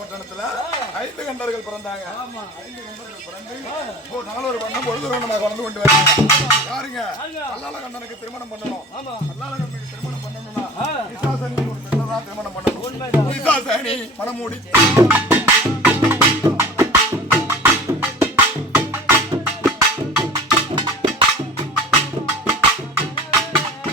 பட்டணத்துல 5 கண்டர்கள் பிறந்தாங்க. 5 கண்டர்கள் பிறந்து நாலொரு பண்ணம் பொழுது நம்ம வளர்ந்து கொண்டு வராங்க. யாருங்க? அல்லால கண்டனுக்கு திருமணம் பண்ணணும். அல்லால கண்டனுக்கு திருமணம் பண்ணணும்னா ஈசாசனி ஒரு பெண்ணதான் திருமணம் பண்ணணும். ஈசாசனி மனமூடி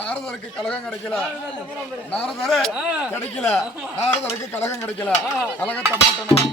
நாரதருக்கு கலகம் கிடைக்கல. நாரதருக்கு கலகம் கிடைக்கல. கலகத்தை மாட்டணும்.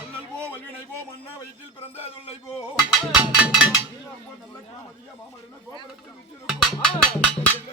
அல்லல் போ வல்வினை போ மன்னா வயிற்றில் பிறந்த சொல்லை போ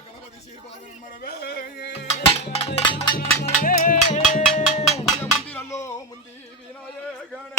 கணபதி சீர்பாதன் மரவே முந்தி நல்லோ முந்தி விநாயகனே